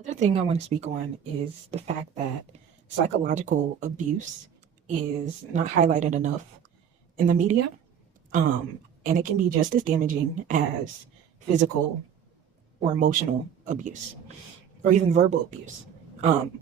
Other thing I want to speak on is the fact that psychological abuse is not highlighted enough in the media, and it can be just as damaging as physical or emotional abuse, or even verbal abuse. Um,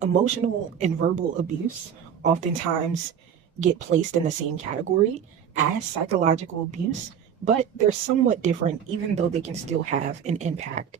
Emotional and verbal abuse oftentimes get placed in the same category as psychological abuse, but they're somewhat different, even though they can still have an impact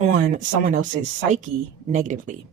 on someone else's psyche negatively.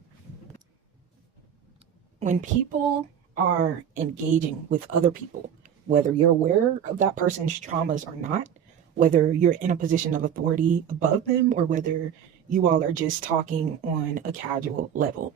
When people are engaging with other people, whether you're aware of that person's traumas or not, whether you're in a position of authority above them, or whether you all are just talking on a casual level,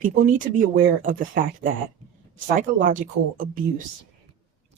people need to be aware of the fact that psychological abuse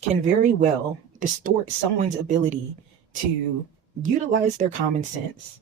can very well distort someone's ability to utilize their common sense,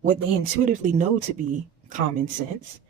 what they intuitively know to be common sense,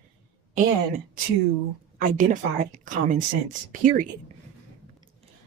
and to identify common sense, period.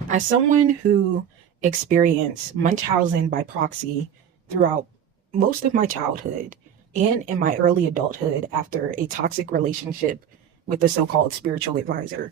As someone who experienced Munchausen by proxy throughout most of my childhood and in my early adulthood after a toxic relationship with the so called spiritual advisor,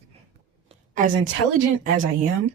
as intelligent as I am,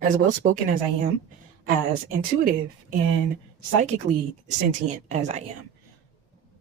as well spoken as I am, as intuitive and psychically sentient as I am,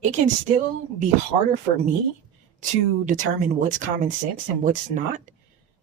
it can still be harder for me to determine what's common sense and what's not,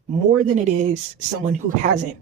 more than it is someone who hasn't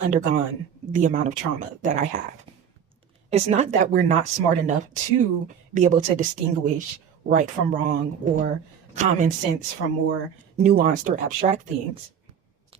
undergone the amount of trauma that I have. It's not that we're not smart enough to be able to distinguish right from wrong or common sense from more nuanced or abstract things.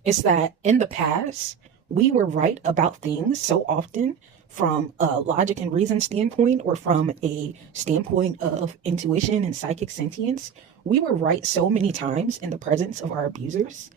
It's that in the past, we were right about things so often from a logic and reason standpoint, or from a standpoint of intuition and psychic sentience. We were right so many times in the presence of our abusers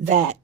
that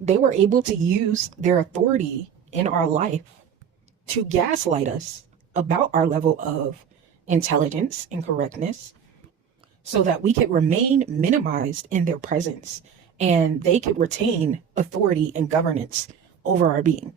they were able to use their authority in our life to gaslight us about our level of intelligence and correctness so that we could remain minimized in their presence and they could retain authority and governance over our being.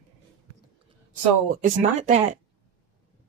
So it's not that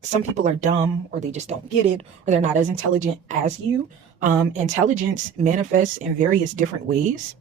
some people are dumb or they just don't get it or they're not as intelligent as you. Intelligence manifests in various different ways,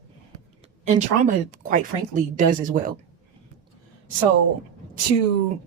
and trauma, quite frankly, does as well. So to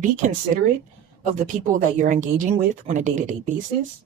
be considerate of the people that you're engaging with on a day-to-day basis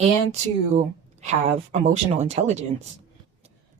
and to have emotional intelligence,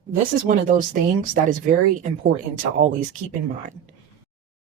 this is one of those things that is very important to always keep in mind.